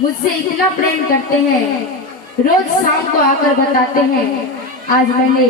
मुझसे इतना प्रेम करते हैं, रोज शाम को आकर बताते हैं आज मैंने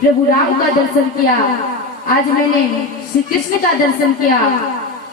प्रभु राम का दर्शन किया, आज मैंने श्री कृष्ण का दर्शन किया,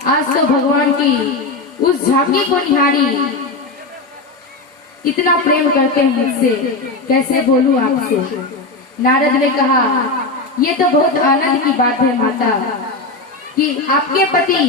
आज तो भगवान की उस झांकी को निहारी। इतना प्रेम करते हैं मुझसे, कैसे बोलूं आपसे। नारद ने कहा ये तो बहुत आनंद की बात है माता कि आपके पति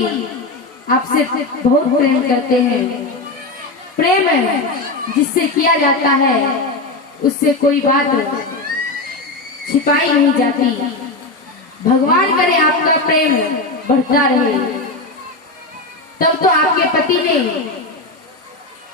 आपसे बहुत प्रेम करते हैं। प्रेम जिससे किया जाता है उससे कोई बात छिपाई नहीं जाती। भगवान करे आपका प्रेम बढ़ता रहे। तब तो आपके पति ने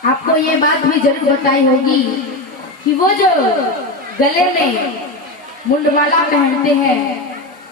आपको ये बात भी जरूर बताई होगी कि वो जो गले में मुंडमाला पहनते हैं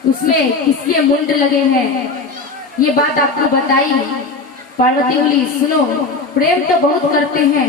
उसमें किसके मुंड लगे हैं, ये बात आपको बताई। पार्वती बोली सुनो, प्रेम तो बहुत करते हैं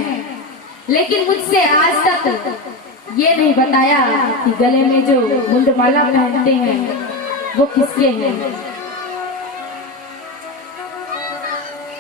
लेकिन मुझसे आज तक ये नहीं बताया कि गले में जो मुंडमाला पहनते हैं वो किसके हैं।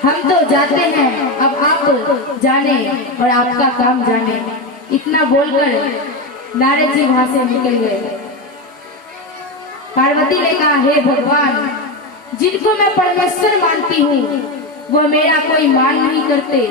हम तो जाते हैं, अब आप जाने और आपका काम जाने। इतना बोलकर नारद जी वहां से निकल गए। पार्वती ने कहा हे भगवान, जिनको मैं परमेश्वर मानती हूँ वो मेरा कोई मान नहीं करते।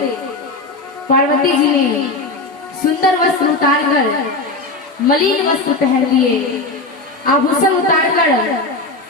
पार्वती जी ने सुंदर वस्त्र उतारकर मलिन वस्त्र पहन दिए, आभूषण उतारकर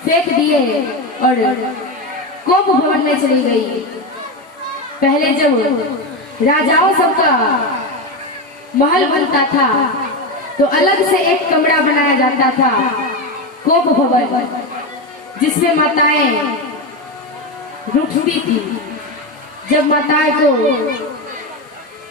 फेंक दिए और कोप भवन में चली गई। पहले जब राजाओं सबका महल बनता था तो अलग से एक कमरा बनाया जाता था, कोप भवन, जिसमें माताएं रुठती थी। जब माताएं को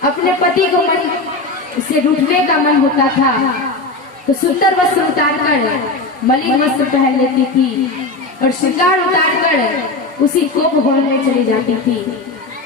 अपने पति को मन से रूठने का मन होता था तो सुंदर वस्त्र उतारकर मलिन वस्त्र पहन लेती थी और श्रृंगार उतारकर उसी कोप भवन में चली जाती थी।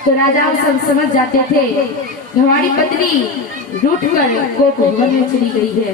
तो राजाओं सब समझ जाते थे कि हमारी पत्नी रूठकर कोप भवन में चली गई है।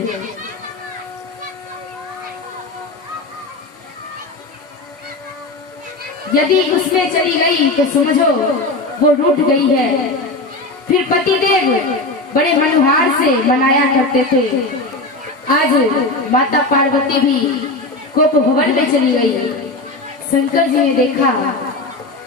यदि उसमें चली गई तो समझो वो रूठ गई है। फिर पतिदेव बड़े मनुहार से मनाया करते थे। आज माता पार्वती भी कोप भवन में चली गई। शंकर जी ने देखा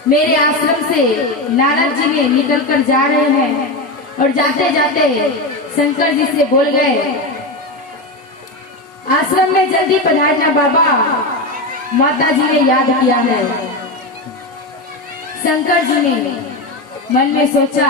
मेरे आश्रम से नारद जी ने निकलकर जा रहे हैं और जाते जाते शंकर जी से बोल गए आश्रम में जल्दी पधारना बाबा, माता जी ने याद किया है। शंकर जी ने मन में सोचा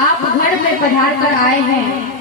आप घर में पधार कर आए हैं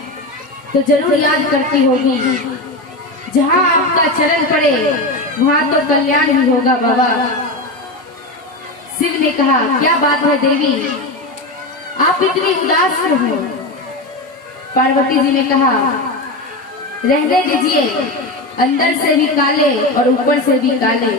तो जरूर याद करती होगी, जहाँ आपका चरण पड़े वहाँ तो कल्याण ही होगा बाबा। शिव ने कहा क्या बात है देवी, आप इतनी उदास क्यों हो। पार्वती जी ने कहा रहने दीजिए, अंदर से भी काले और ऊपर से भी काले।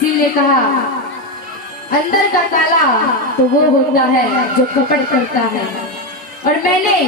शिव ने कहा अंदर का काला तो वो होता है जो कपट करता है, और मैंने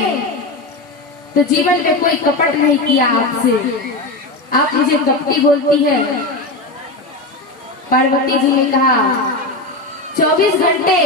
तो जीवन में कोई कपट नहीं किया आपसे, आप मुझे कपटी बोलती है। पार्वती जी ने कहा 24 घंटे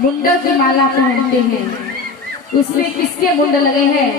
मुंडों की माला पहनते हैं, उसमें किसके मुंड लगे हैं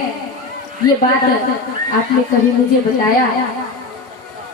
ये बात आपने कभी मुझे बताया।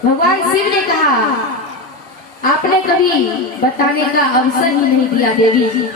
भगवान शिव ने कहा आपने कभी बताने का अवसर ही नहीं दिया देवी,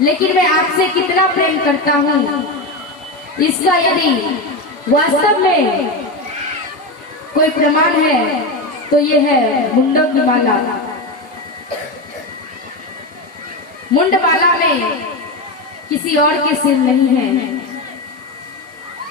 लेकिन मैं आपसे कितना प्रेम करता हूँ इसका यदि वास्तव में कोई प्रमाण है तो ये है मुंडों की माला। मुंड माला में किसी और के सिर नहीं है,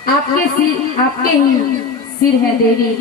आपके ही सिर है देवी।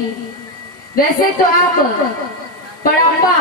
वैसे तो आप पड़प्पा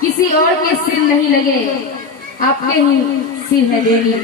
किसी और के सिर नहीं लगे, आपके ही सिर है देवी।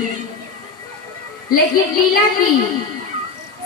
लेकिन लीला की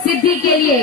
सिद्धि के लिए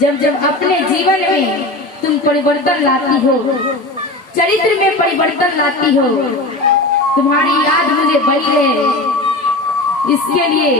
जब जब अपने जीवन में तुम परिवर्तन लाती हो, चरित्र में परिवर्तन लाती हो, तुम्हारी याद मुझे बड़ी है, इसके लिए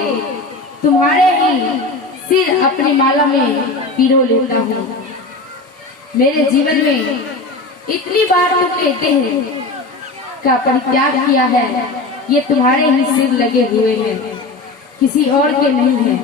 तुम्हारे ही सिर अपनी माला में पिरो लेता हूँ। मेरे जीवन में इतनी बार तुमने देह का परित्याग किया है, ये तुम्हारे ही सिर लगे हुए हैं, किसी और के नहीं है।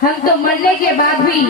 हम तो मरने के बाद भी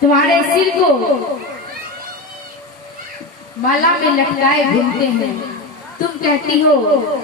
तुम्हारे सिर को माला में लटकाए घूमते हैं। तुम कहती हो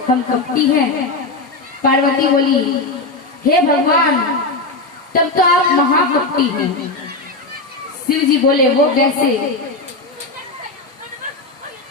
हम कपटी हैं। पार्वती बोली, हे भगवान, तब तो आप महाकपटी हैं। शिव जी बोले, वो कैसे?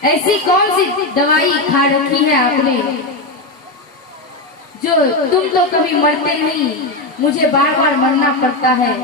ऐसी कौन सी दवाई खा रखी है आपने जो तुम तो कभी मरते नहीं, मुझे बार बार मरना पड़ता है।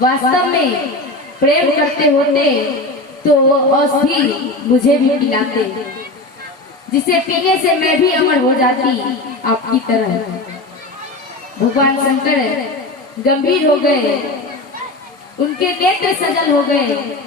वास्तव में प्रेम करते होते तो वो औषधि मुझे भी पिलाते, जिसे पीने से मैं भी अमर हो जाती आपकी तरह। भगवान शंकर गंभीर हो गए, उनके नेत्र सजल हो गए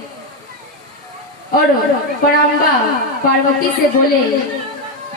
और पराम्बा पार्वती से बोले,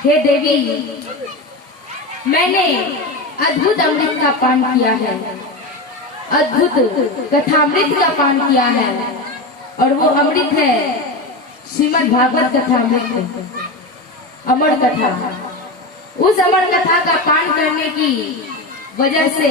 हे देवी, मैंने अद्भुत अमृत का पान किया है, अद्भुत कथामृत का पान किया है, और वो अमृत है श्रीमद् भागवत कथामृत, अमर कथा। उस अमर कथा का पान करने की वजह से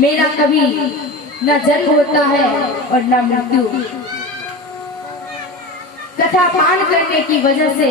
मेरा कभी न जन्म होता है और न मृत्यु। कथा पान करने की वजह से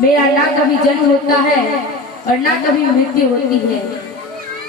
मेरा ना कभी जन्म होता है और ना कभी मृत्यु होती है।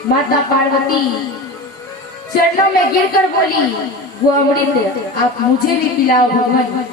माता पार्वती चरणों में गिरकर बोली, वो अमृत आप मुझे भी पिलाओ भगवान।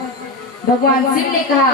भगवान शिव ने कहा,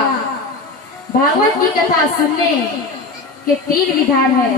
भागवत की कथा सुनने के 3 विधान है।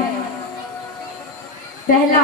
पहला,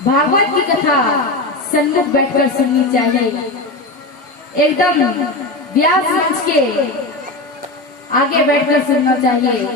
भागवत की कथा सन्मुख बैठकर सुननी चाहिए, एकदम व्यास मंच के आगे बैठकर सुनना चाहिए।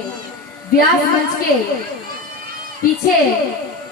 व्यास मंच के पीछे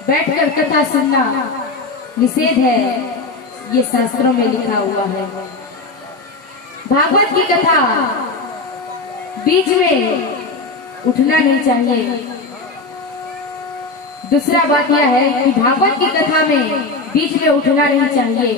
बैठकर कथा सुनना निषेध है, ये शास्त्रों में लिखा हुआ है। भागवत की कथा बीच में उठना नहीं चाहिए। दूसरा बात यह है कि भागवत की कथा में बीच में उठना नहीं चाहिए।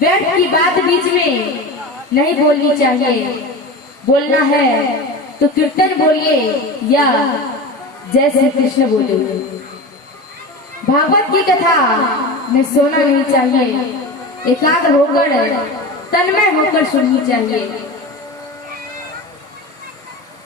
व्यर्थ की बात बीच में नहीं बोलनी चाहिए। बोलना है तो कीर्तन बोलिए या जय श्री कृष्ण बोलिए। भागवत की कथा में सोना नहीं चाहिए, एकाग्र होकर तन्मय होकर सुननी चाहिए।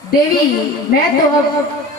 देवी, मैं तो अब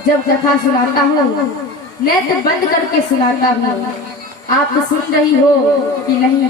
जब कथा सुनाता हूँ नेत्र बंद करके सुनाता हूँ, आप तो सुन रही हो कि नहीं,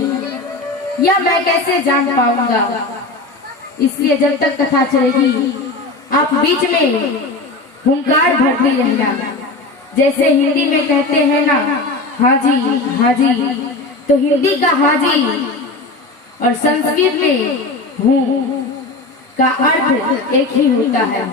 या मैं कैसे जान पाऊंगा। इसलिए जब तक कथा चलेगी आप बीच में हुंकार भरते रहना। जैसे हिंदी में कहते हैं ना, हाँ जी हाँ जी, तो हिंदी का हाँ जी और संस्कृत में हूँ का अर्थ एक ही होता है।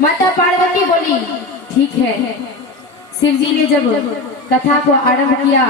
माता पार्वती बोली, ठीक है। शिव जी ने जब कथा को आरंभ किया